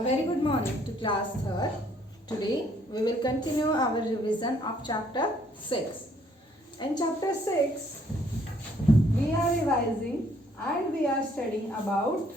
A very good morning to class 3rd. Today we will continue our revision of chapter 6. In chapter 6 we are revising and we are studying about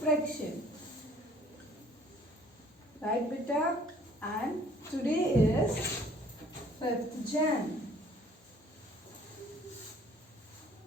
fraction. Right beta? And today is 5th Jan.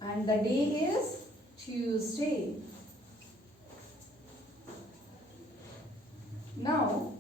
And the day is Tuesday. Now,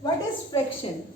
what is fraction?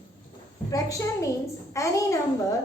Fraction means any number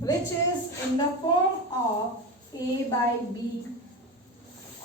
which is in the form of a by b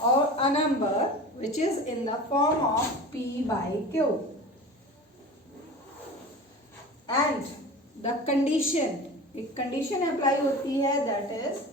or a number which is in the form of p by q. And the condition, एक condition apply होती है, that is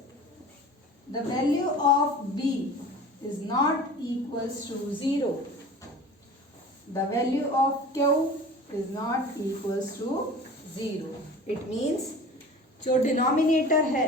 the value of b is not equals to 0. The value of q is not equals to 0. It means जो denominator है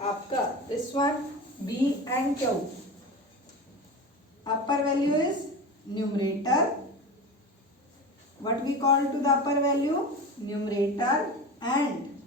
आपका this one b and q, upper value is numerator. What we call to the upper value? Numerator, and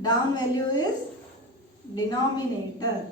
down value is denominator.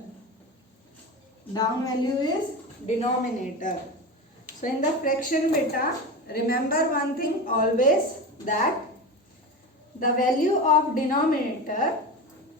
Down value is denominator. So in the fraction beta, remember one thing always, that the value of denominator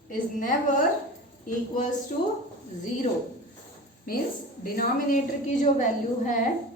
is never equals to 0. Means denominator की जो value है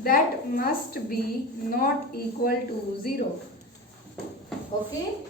that must be not equal to 0. Okay,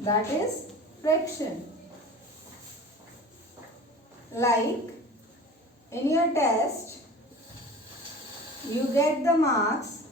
that is fraction. Like in your test you get the marks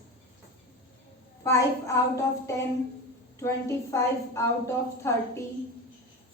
5 out of 10, 25 out of 30.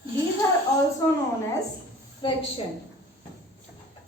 These are also known as fraction.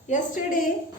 Yesterday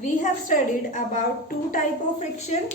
we have studied about two types of fraction.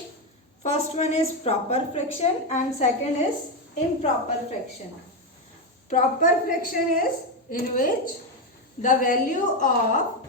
First one is proper fraction and second is improper fraction. Proper fraction is in which the value of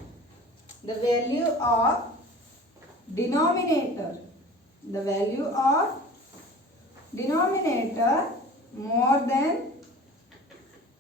denominator more than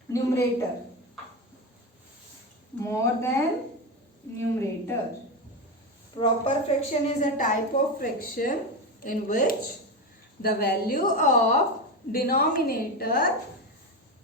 numerator. Proper fraction is a type of fraction in which the value of denominator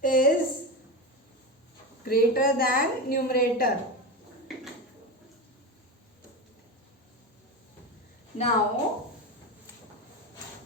is greater than numerator. Now,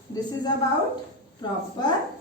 this is about proper.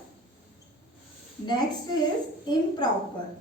Next is improper.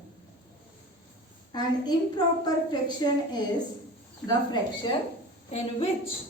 And improper fraction is the fraction in which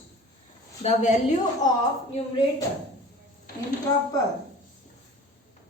the value of numerator,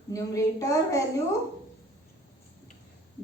numerator value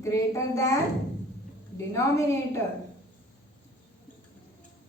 greater than denominator.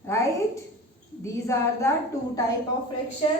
Right? These are the two types of fraction.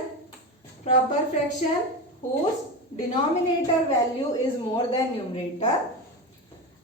Proper fraction whose denominator value is more than numerator,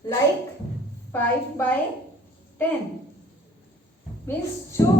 like 5 by 10. Means जो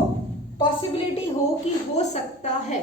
possibility हो कि हो सकता है.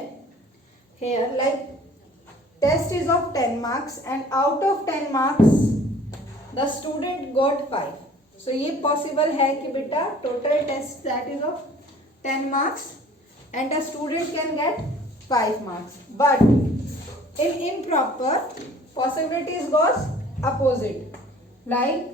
Here like test is of 10 marks and out of 10 marks the student got 5. So ये possible है कि बेटा total test that is of 10 marks and a student can get 5 marks. But in improper possibilities goes opposite. Like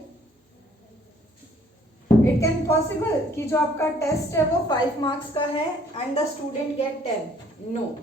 it can possible कि जो आपका test है वो 5 marks का है and the student get 10. No.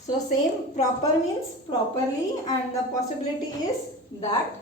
So same proper means properly, and the possibility is that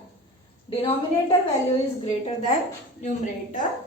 denominator value is greater than numerator.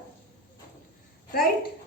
Right?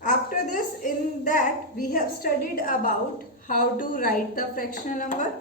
After this, in that we have studied about how to write the fractional number,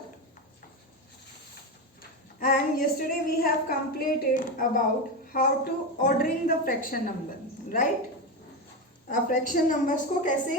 and yesterday we have completed about how to ordering the fraction number. Right? Fraction numbers को कैसे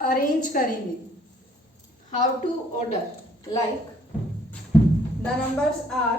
arrange करेंगे, how to order. Like the numbers are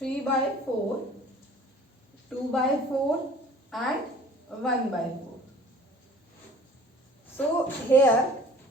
3 by 4, 2 by 4 and 1 by 4. So here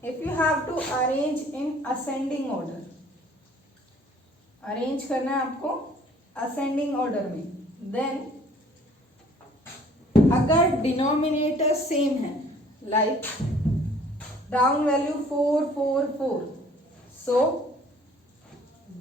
if you have to arrange in ascending order, arrange करना है आपको ascending order में, then अगर denominator same है like down value 4 4 4, so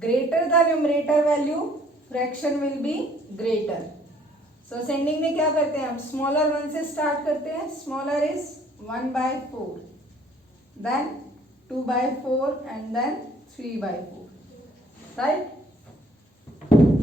greater the numerator value fraction will be greater. So ascending में क्या करते हैं हम, स्मॉलर वन से स्टार्ट करते हैं. Smaller is 1/4, then 2/4 and then 3/4. Right.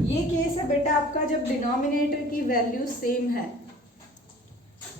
ये केस है बेटा आपका जब डिनोमिनेटर की वैल्यू सेम है.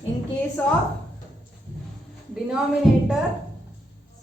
In case of denominator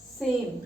same,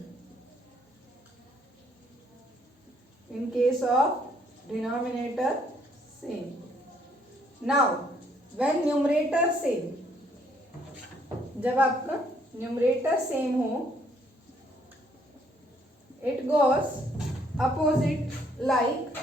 in case of denominator same. Now when numerator same, जब आपका न्यूमरेटर सेम हो, it goes opposite like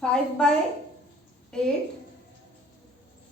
5/8,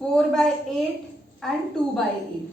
4/8 and 2/8.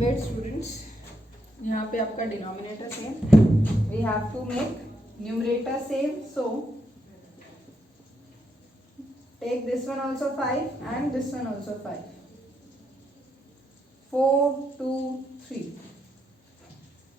Wait students, यहाँ पे आपका denominator same, we have to make numerator same. So take this one also 5 and this one also 5. 4 2 3.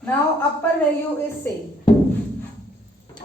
Now upper value is same.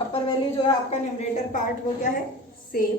Upper value जो है आपका numerator part वो क्या है, same.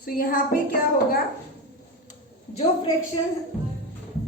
सो यहाँ पे क्या होगा, जो फ्रैक्शन,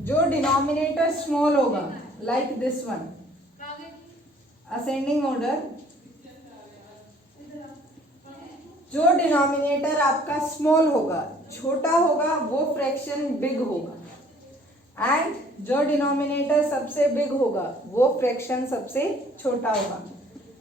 जो डिनोमिनेटर स्मॉल होगा like this one, ascending order, जो डिनोमिनेटर आपका स्मॉल होगा, छोटा होगा, वो फ्रैक्शन बिग होगा. एंड जो डिनोमिनेटर सबसे बिग होगा वो फ्रैक्शन सबसे छोटा होगा.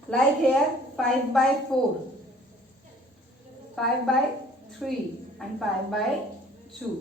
Like here 5/4, 5/3 and 5/2.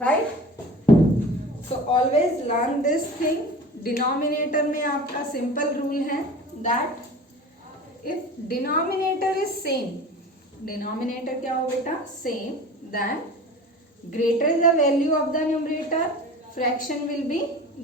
Right. So always learn this thing. Denominator में आपका सिंपल रूल है that if denominator is same, denominator क्या हो बेटा, same, then greater is the value of the numerator, fraction will be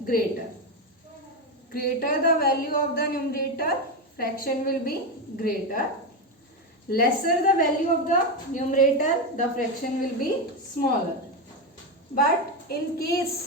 greater. Greater the value of the numerator, fraction will be greater. Lesser the value of the numerator, the fraction will be smaller. But in case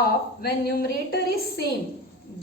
of when numerator is same,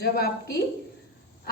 जब आपकी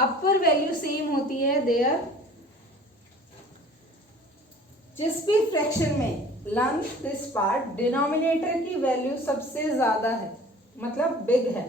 upper value same होती है, there जिस भी fraction में learn this part, denominator की value सबसे ज्यादा है, मतलब बिग है.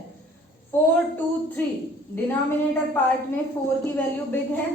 4 2 3, डिनोमिनेटर पार्ट में 4 की वैल्यू बिग है.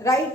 राइट.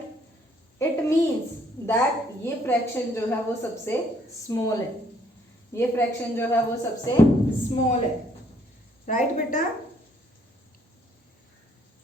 इट मीन्स दैट ये फ्रैक्शन जो है वो सबसे स्मॉल है. ये फ्रैक्शन जो है वो सबसे स्मॉल है. राइट बेटा.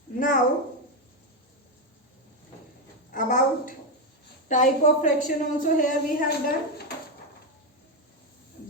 Now about type of fraction also here we have done.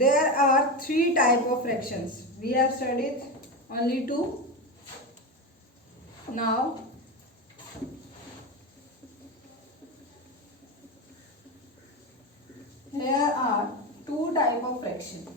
There are 3 type of fractions. We have studied only 2. Now here are 2 type of fraction.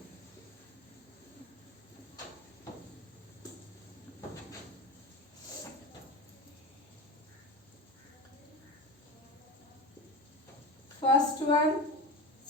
First one,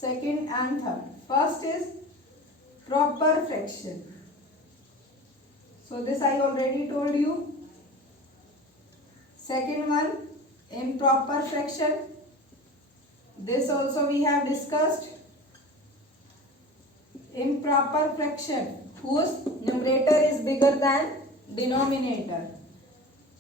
second and third. First is proper fraction. So this I already told you. Second one, improper fraction. This also we have discussed. Improper fraction whose numerator is bigger than denominator.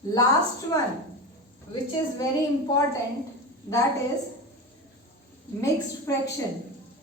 Last one, which is very important, that is mixed fraction.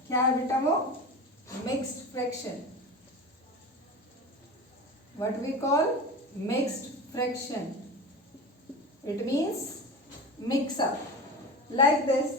क्या है बेटा वो, mixed fraction. What we call mixed fraction. It means mix up like this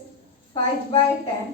5/10,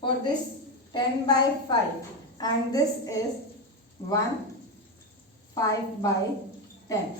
for this 10/5, and this is 1 5/10.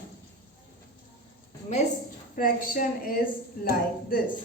Mixed fraction is like this.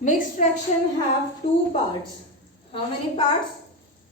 Mixed fraction have 2 parts. How many parts?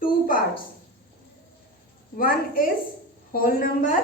two parts. One is whole number.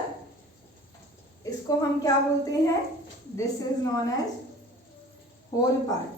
इसको हम क्या बोलते हैं? This is known as whole part.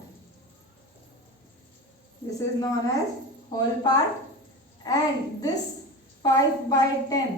This is known as whole part, and this 5/10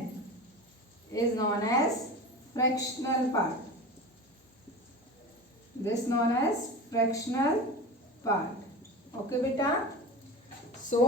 is known as fractional part. This known as fractional part. Okay beta. So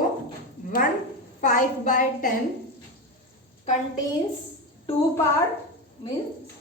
1 5/10 contains two part, means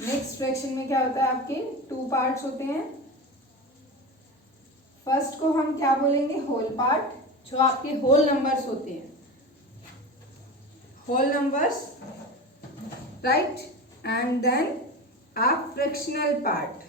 next fraction में क्या होता है आपके two parts होते हैं. First को हम क्या बोलेंगे? होल पार्ट, जो आपके होल नंबर्स होते हैं, whole numbers, right. And then a fractional part,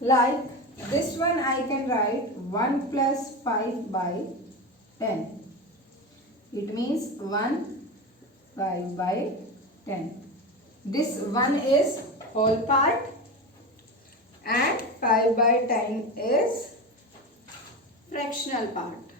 like this one I can write 1 plus 5/10. It means 1 5/10. This one is whole part and 5/10 is fractional part.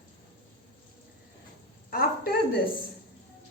After this,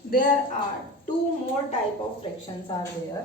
there are two more type of fractions are there.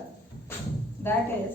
That is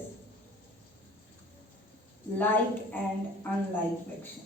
like and unlike fraction.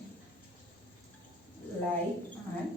Like and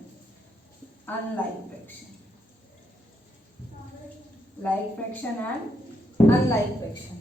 unlike fraction. Like fraction and unlike fraction.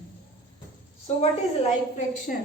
So what is like fraction?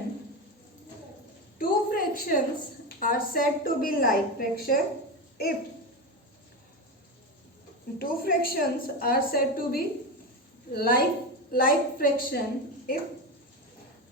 Two fractions are said to be like fraction if two fractions are said to be like fraction if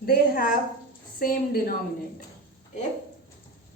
they have same denominator. If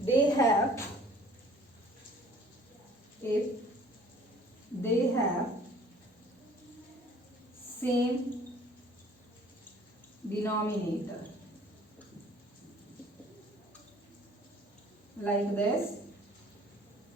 they have same denominator, like this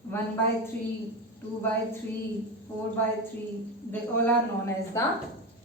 1/3, 2/3, 4/3, they all are known as the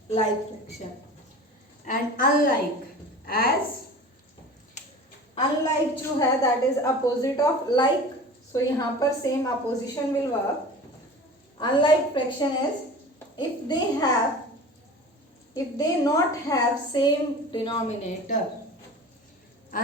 like fraction. And unlike, as unlike जो है that is opposite of like, so यहाँ पर same opposition will work. Unlike fraction is if they not have same denominator.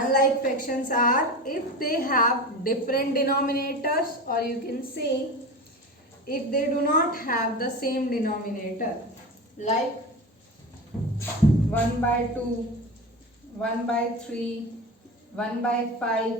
Unlike fractions are if they have different denominators, or you can say if they do not have the same denominator, like 1/2, 1/3, 1/5,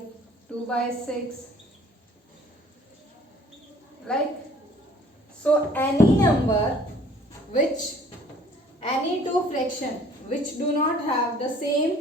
2/6, like so any two fraction which do not have the same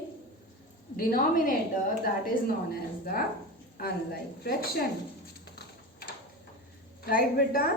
denominator, that is known as the unlike fraction, right beta?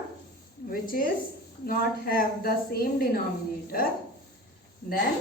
Which is not have the same denominator, then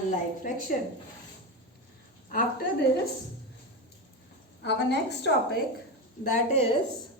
unlike fraction. After this, our next topic, that is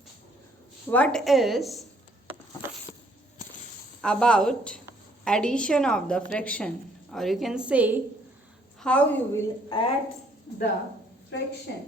what is about addition of the fraction, or you can say how you will add the fraction.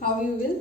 How you will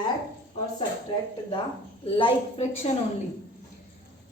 add or subtract the like fraction only.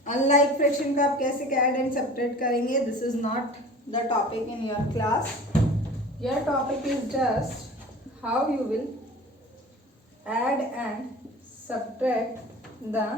Unlike fraction को आप कैसे add and subtract करेंगे? This is not the topic in your class. Your topic is just how you will add and subtract the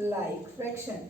like fraction.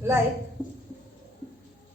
Like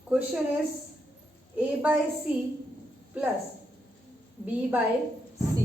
question is a/c plus b/c.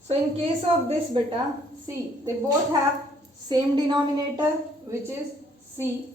So in case of this beta, see, they both have same denominator, which is c.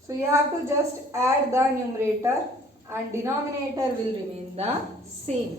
So you have to just add the numerator and denominator will remain the same.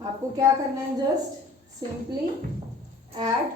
आपको क्या करना है? Just simply add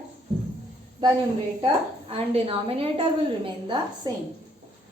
the numerator and denominator will remain the same.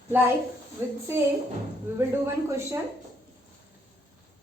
Like with same, we will do one question.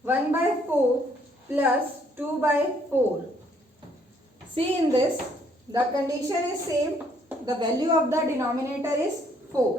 1/4 plus 2/4. See, in this the condition is same. The value of the denominator is 4.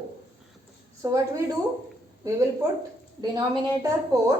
So what we do? We will put denominator 4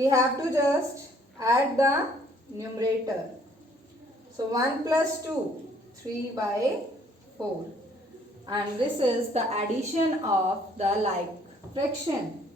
we have to just add the numerator. So 1 plus 2, 3 by 4. And this is the addition of the like fraction.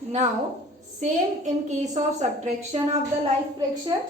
Now, same in case of subtraction of the like fraction.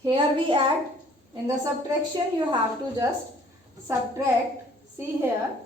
Here we add, in the subtraction you have to just subtract, see here,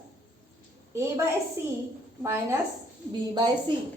A by C minus B by C.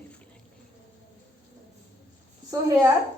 So here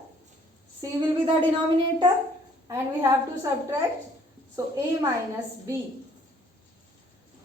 C will be the denominator and we have to subtract, so A minus B.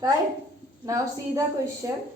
Right? Now see the question.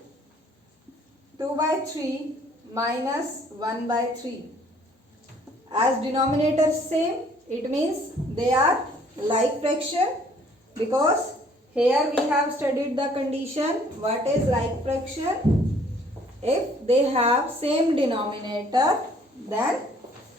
2 by 3 minus 1 by 3. As denominator same, it means they are like fraction, because here we have studied the condition what is like fraction. If they have same denominator, then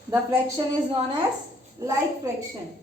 the fraction is known as like fraction.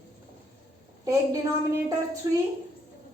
Take denominator 3,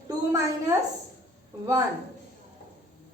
2 minus 1.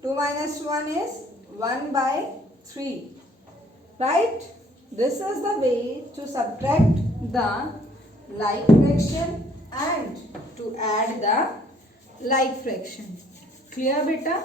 2 minus 1 is 1 by 3. Right? This is the way to subtract the like fraction and to add the like fraction. Clear, beta?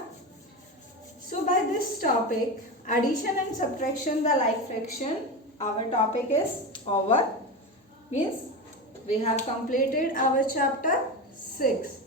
So by this topic, addition and subtraction the like fraction, our topic is over. Means we have completed our chapter 6.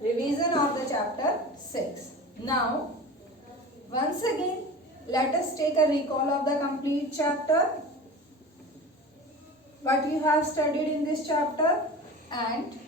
Revision of the chapter 6. Now, once again, let us take a recall of the complete chapter. What you have studied in this chapter and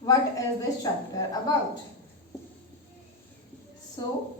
what is this chapter about. So,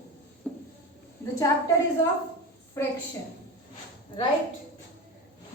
the chapter is of fraction, right?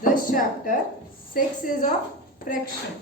This chapter 6 is of fraction.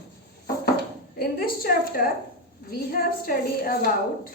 In this chapter, we have studied about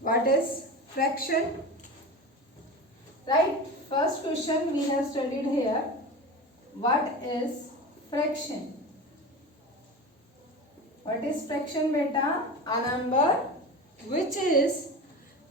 what is fraction, right? First question we have studied here, what is fraction? What is fraction, beta? A number which is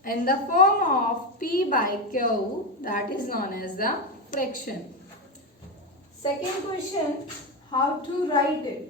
in the form of P by Q, that is known as the fraction. Second question, how to write it?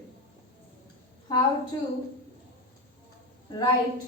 How to write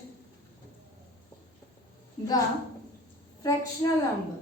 the fractional number?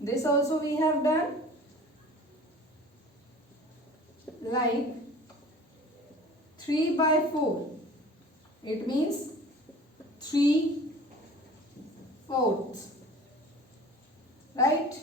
This also we have done. Like 3 by 4. It means 3/4. Right?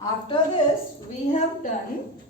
After this, we have done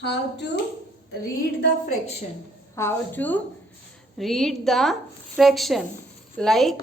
how to read the fraction. How to read the fraction. Like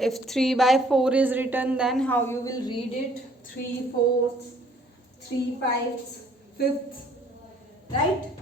if 3 by 4 is written, then how you will read it? 3/4, 3/5, 5th. Right?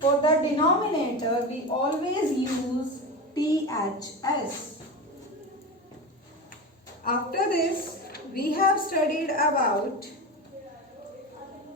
For the denominator, we always use THS. After this, we have studied about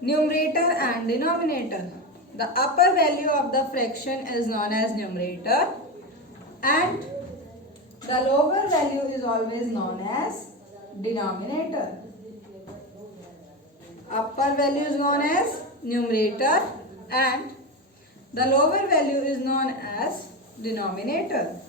numerator and denominator. The upper value of the fraction is known as numerator and the lower value is always known as denominator. Upper value is known as numerator and the lower value is known as denominator.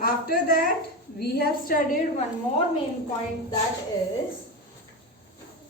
After that, we have studied one more main point, that is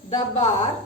the bar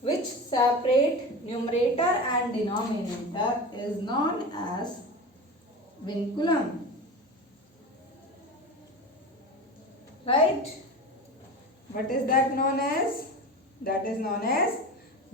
which separate numerator and denominator is known as vinculum. Right? What is that known as? That is known as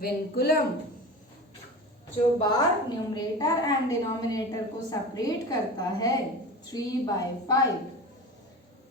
vinculum. जो बार numerator and denominator को separate करता है 3/5,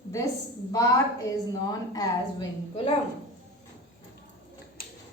this bar is known as vinculum.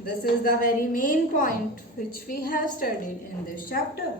This is the very main point which we have studied in this chapter.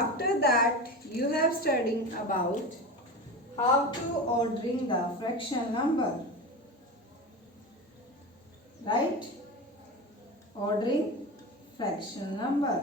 After that, you have studied about how to ordering the fraction number. Right? Ordering fraction number.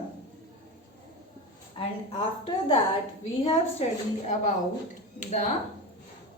And after that we have studied about the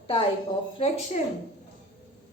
type of fraction,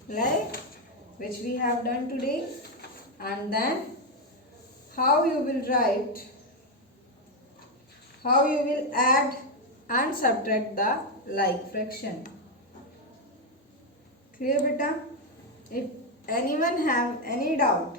like which we have done today, and then how you will write, how you will add and subtract the like fraction. Clear beta? If anyone have any doubt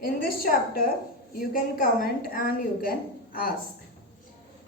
in this chapter, you can comment and you can ask.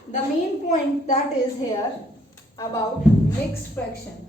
The main point that is here about mixed fraction.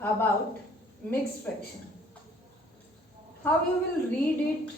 About mixed fraction. How you will read it?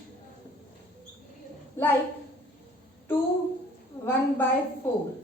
Like 2 1 by 4.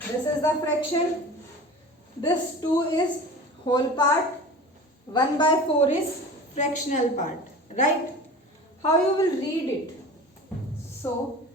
This is the fraction. This 2 is whole part. 1 by 4 is fractional part. Right? How you will read it? So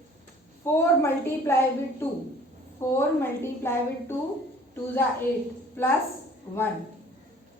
4 multiplied with 2. 4 multiplied with 2. 2 is 8 plus 1.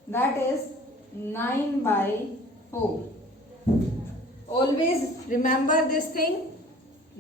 That is 9 by 4. Always remember this thing.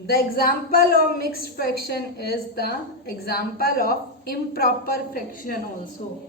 The example of mixed fraction is the example of improper fraction also.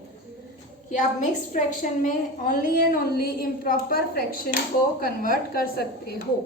कि आप mixed fraction में only and only improper fraction को convert कर सकते हो.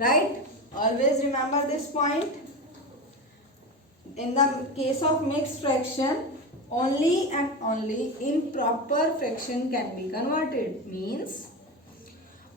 Right? Always remember this point. In the case of mixed fraction only and only improper fraction can be converted, means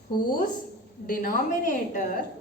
whose denominator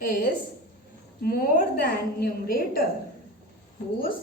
is more than numerator, whose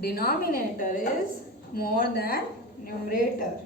denominator is more than numerator.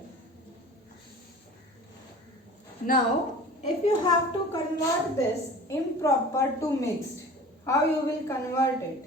Now if you have to convert this improper to mixed, how you will convert it?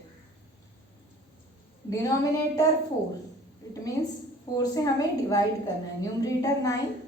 Denominator 4, it means 4 से हमें divide करना है. Numerator 9,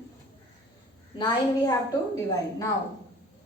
9 we have to divide. Now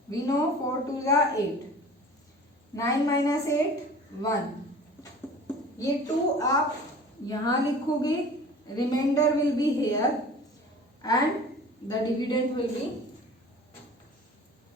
we know 4 2s are 8. 9 minus 8 1. ये 2 आप यहाँ लिखोगे. Remainder will be here and the dividend will be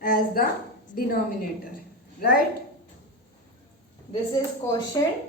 as the denominator. Right? This is quotient.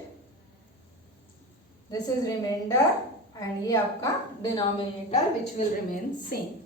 This is remainder and ये आपका denominator which will remain same.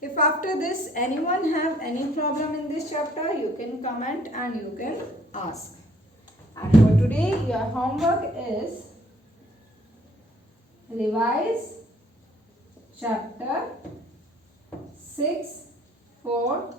If after this anyone have any problem in this chapter, you can comment and you can ask. And for today your homework is revise chapter 6 for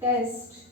test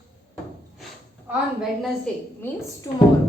on Wednesday, means tomorrow.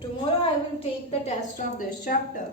Tomorrow I will take the test of this chapter.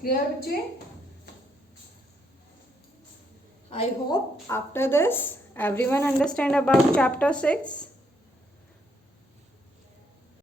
Clear, Vijay? I hope after this everyone understand about chapter 6.